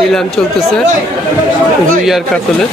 নিলাম চলতেছে রুই আর কাতলের।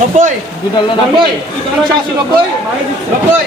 90 90 85 90 90 90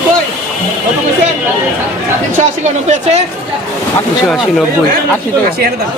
90 কত কইছেন 380 কত আছে 380 90 80 টাকা শেয়ার দাও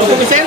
কত কইছেন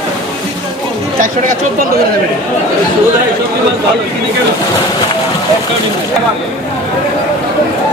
400 টাকা চোখ বন্ধ করে দেবেন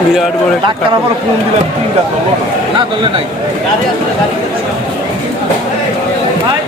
বিরাট বড় একটা ডাক্তার আমার ফোন দিলাম 3টা না দলে নাই গাড়ি আছে গাড়ি ভাই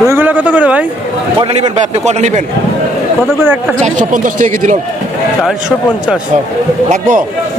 রুইগুলো কত করে ভাই? কয়টা নেবেন ভাই আপনি কয়টা নেবেন? কত করে একটা? 450 টাকা কেজি লোক। 450 লাগবো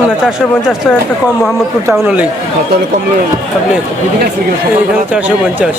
না 450 তো একটা কম মোহাম্মদপুর টাউন হলেই। তাহলে কম আপনি এইখানে 450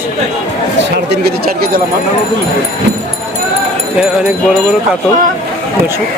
3.5 কেজি 4 কেজি এলাম অনেক বড় বড় কাতল দর্শক।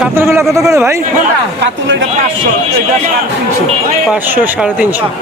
কাতলগুলো কত করে ভাই? কাতুল এটা 500 এটা 350 500 350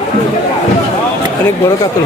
অনেক বড় কাতল।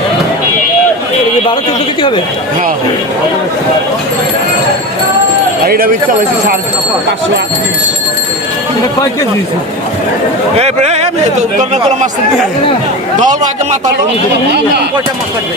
12-14 কেজি হবে। হ্যাঁ এইটা বিচ চালাইছি 500 এটা কয় কেজি? এই bre আমি তো উত্তরনা করে মাছ দিই দল আগে মাথা কয়টা মাছ লাগবে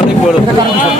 অনেক বড়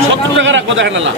70 টাকা রাখবো দেখেন না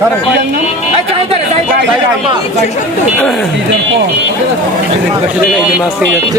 এই মাছ নিয়ে যাচ্ছে।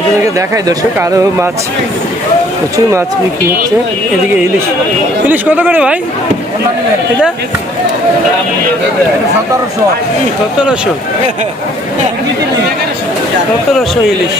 আপনাদেরকে দেখাই দর্শক আরো মাছ, প্রচুর মাছ বিক্রি হচ্ছে। এদিকে ইলিশ, ইলিশ কত করে ভাই এটা? 1700 ইলিশ।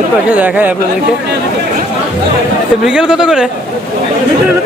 এর পাশে দেখায় আপনাদেরকে মৃগেল কত করে?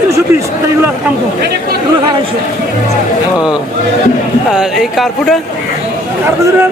320 এইগুলো কাম কম এগুলো 250 আর এই কার্পুটা? কার্পুটা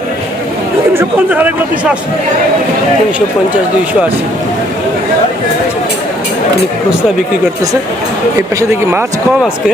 350 আর এগুলো 280 280 উনি খুচরা বিক্রি করতেছে। এই পাশে দেখি মাছ কম আজকে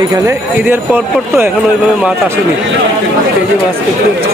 এইখানে, ঈদের পরপর তো এখন ওইভাবে মাছ আসেনি। এই যে মাছ বিক্রি হচ্ছে।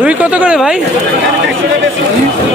রুই কত করে ভাই?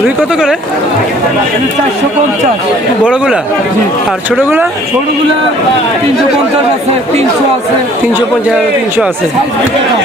রুই কত করে? 450 বড়গুলা আর ছোটগুলা? ছোটগুলা 350 আছে 300 আছে 350 আর 300 আছে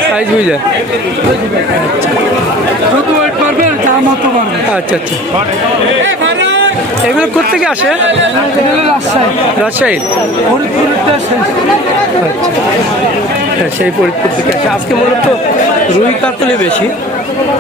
সাইজ বুঝা। যত ওয়েট পারবে দাম অত পারবে। আচ্ছা আচ্ছা, এগুলো কোথেকে আসে? রাজশাহী হ্যাঁ, সেই ফরিদপুর থেকে আসে। আজকে মূলত রুই কাতলে বেশি,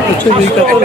প্রচুর রুই কাতল।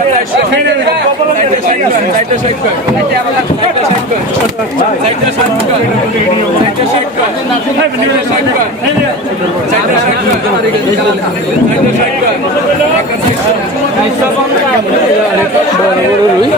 বড় বড় রুই।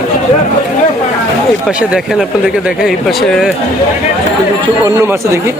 এই পাশে দেখেন, আপনাদেরকে দেখেন এই পাশে কিছু অন্য মাছ দেখি।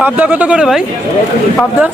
পাবদা কত করে ভাই? পাবদা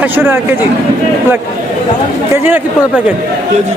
400 টাকা কেজি। না কেজি নাকি পুরো প্যাকেট? KG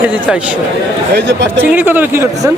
KG 400। চিংড়ি কত বিক্রি করতেছেন?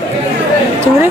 চিংড়ি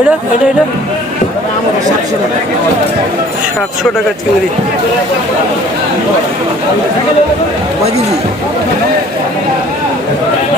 এটা এটা এটা 700 টাকা চিংড়ি।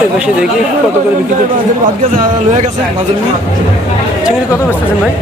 এই পাশে দেখি কত করে বিক্রি করতেছেন। চিংড়ি কত বেচতেছেন ভাই?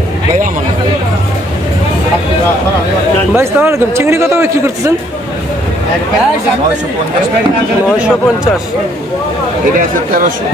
ভাই সালাম আলাইকুম, চিংড়ি কত বিক্রি করতেছেন? 950। এটা আছে 1300।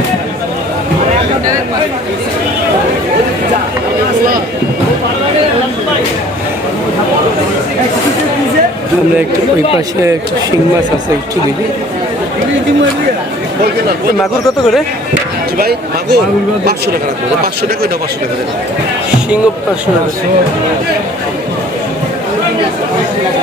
আমরা একটু ওই পাশে একটু শিং মাছ আছে, একটু দেখি। মাগুর কত করে ভাই? মাগুর 500 টাকা রাখবো। 500 টাকা ওইটা 500 টাকা দেন। শিং 500 টাকা।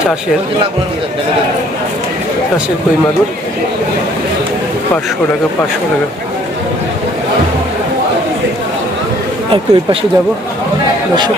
চাষের চাষের কই মাগুর 500 টাকা 500 টাকা। একটু ওই পাশে যাবো দর্শক।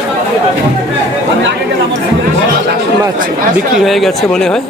মাছ বিক্রি হয়ে গেছে মনে হয়,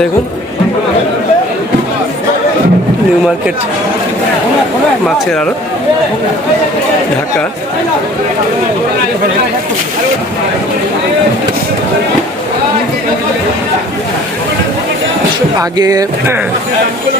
দেখুন নিউ মার্কেট মাছের আড়ত ঢাকা। আগে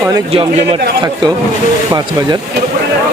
অনেক জমজমাট থাকতো মাছ বাজার,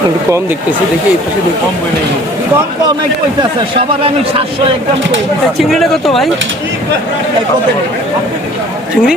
একটু কম দেখতেছি। দেখি এই পাশে দেখি কম কম এক পয়সা আছে, সবার আমি 700 একদম কই। এই চিংড়িটা কত ভাই? চিংড়ি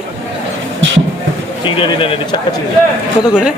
কত করে?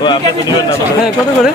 হ্যাঁ কত করে?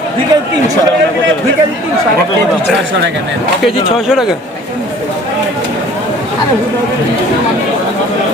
কেজি 600 টাকা।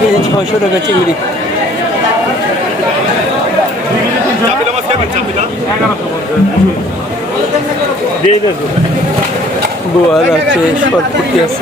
কেজি 600 টাকা চিংড়ি। বোয়াল আছে, সরপুটি আছে।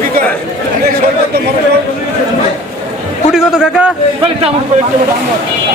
পুটি কত কাকা?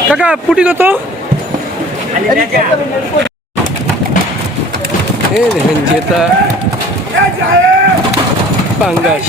কাকা পুটি কত? এই দেখেন যেটা পাঙ্গাস।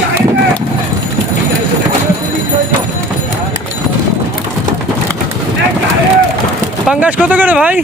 পাঙ্গাস কত করে ভাই?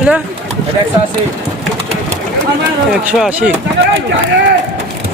এটা 180।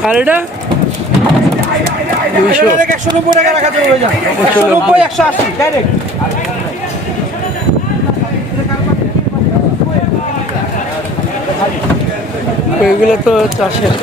আর এটা 200। 190 টাকা রাখা যাবে ভাই, 190 180 ডাইরেক্ট। এগুলো তো চাষের।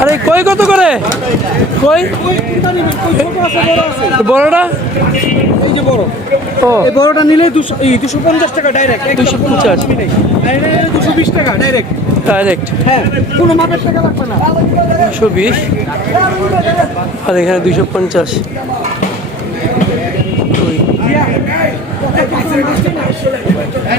আরে কই কত করে? কই বড়টা? এই যে বড়, ও এই বড়টা নিলে 250 টাকা ডাইরেক্ট। 250। 220 টাকা ডাইরেক্ট। ডাইরেক্ট হ্যাঁ, কোনো মাপের টাকা লাগবে না। 220 আর এখানে 250।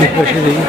ওই বসে দেখি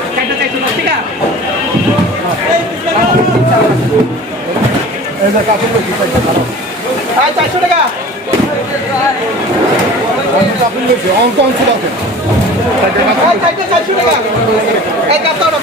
কাতল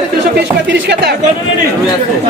220 35 টাকা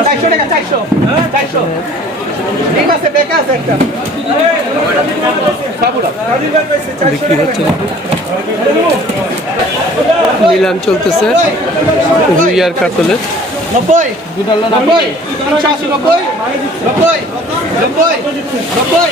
400 টাকা 400 ঠিক আছে, বেকা আছে একটা বিক্রি হচ্ছে। নিলাম চলতেছে রুই আর কাতলের। 90 90 380 90 90 90 90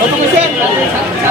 কত কইছেন?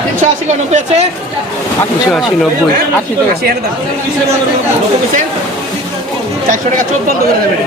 380 কত 90 আছে? 280 90। 80 টাকা শেয়ার দাম কত কইছেন? 400 টাকা 54 করে দেবেন।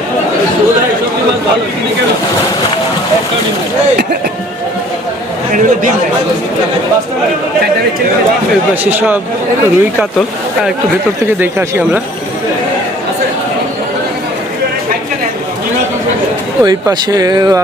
পাশে সব রুই কাতল। আর একটু ভেতর থেকে দেখে আসি আমরা। ওই পাশে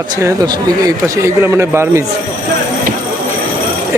আছে দর্শক দিকে, এই পাশে এইগুলো মানে বার্মিজ,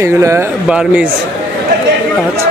এইগুলা বার্মিজ আচ্ছা।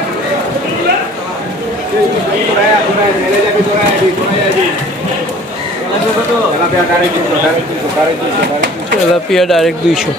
Tilapia direct 200।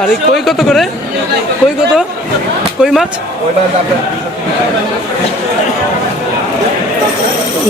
আর এই কই কত করে? কই কত? কই মাছ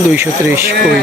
230 কই।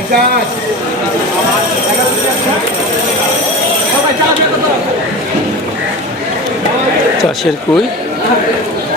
চাষের কই,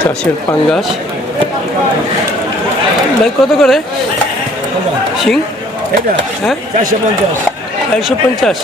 চাষের পাঙ্গাস। ভাই কত করে শিং? হ্যাঁ 450।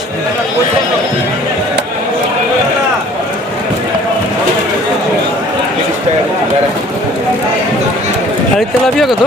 আর এই তেলাপিয়া কত?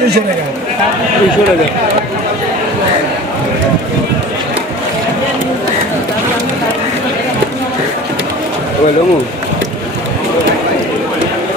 200 টাকা। 200 টাকা।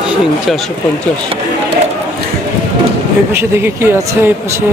শিং 450। এই পাশে দেখে কি আছে? এই পাশে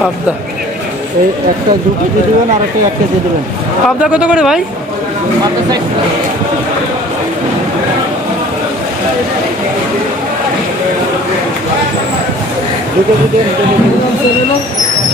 পাবদা। এই একটা 2 কেজি দিবেন আর একটা 1 কেজি দিবেন। পাবদা কত করে ভাই?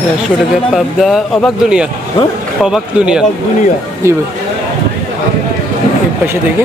চারশো টাকা পাবদা। অবাক দুনিয়া। হ্যাঁ অবাক দুনিয়া। জি ভাই। এই পাশে দেখে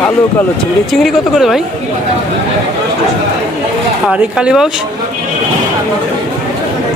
কালো কালো চিংড়ি। চিংড়ি কত করে ভাই? আর এই কালীবাউস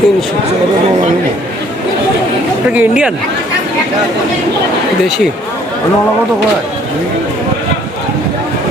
300। এটা কি ইন্ডিয়ান? দেশি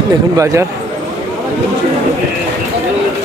দেখুন বাজার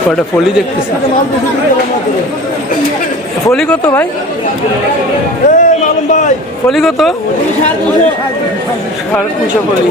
কটা ফলি দেখতেছি ফলি কত ভাই ফলি কত 350 ফলি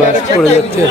মাছ পড়ে যাচ্ছে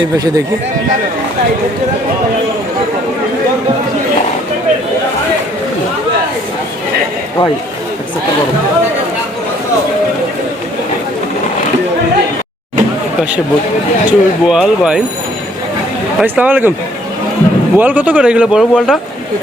এই পাশে দেখি ভাই পাশে প্রচুর বোয়াল বাইন ভাই সালাম আলাইকুম বোয়াল কত করে এগুলো বড় বোয়ালটা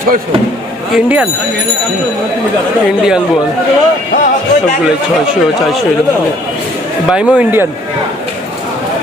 600 ইন্ডিয়ান ইন্ডিয়ান বোয়াল সবগুলো 600 400 এরকম বাইমও ইন্ডিয়ান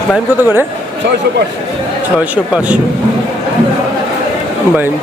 বাইম কত করে 600 500 বাইম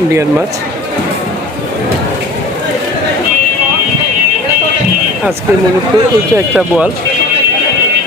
ইন্ডিয়ান মাছ আজকে মূলত এটা একটা বোয়াল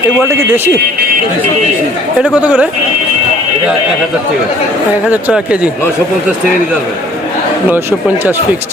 এই বোয়ালটা কি দেশি এটা কত করে 1000 টাকা কেজি 950 টাকা নিতে হবে 950 ফিক্সড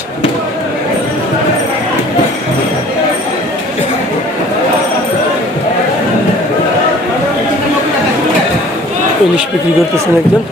ইলিশ বিক্রি করতেছেন একজন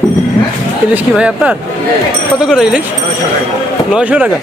ইলিশ কি ভাই আপনার কত করে ইলিশ 900 টাকা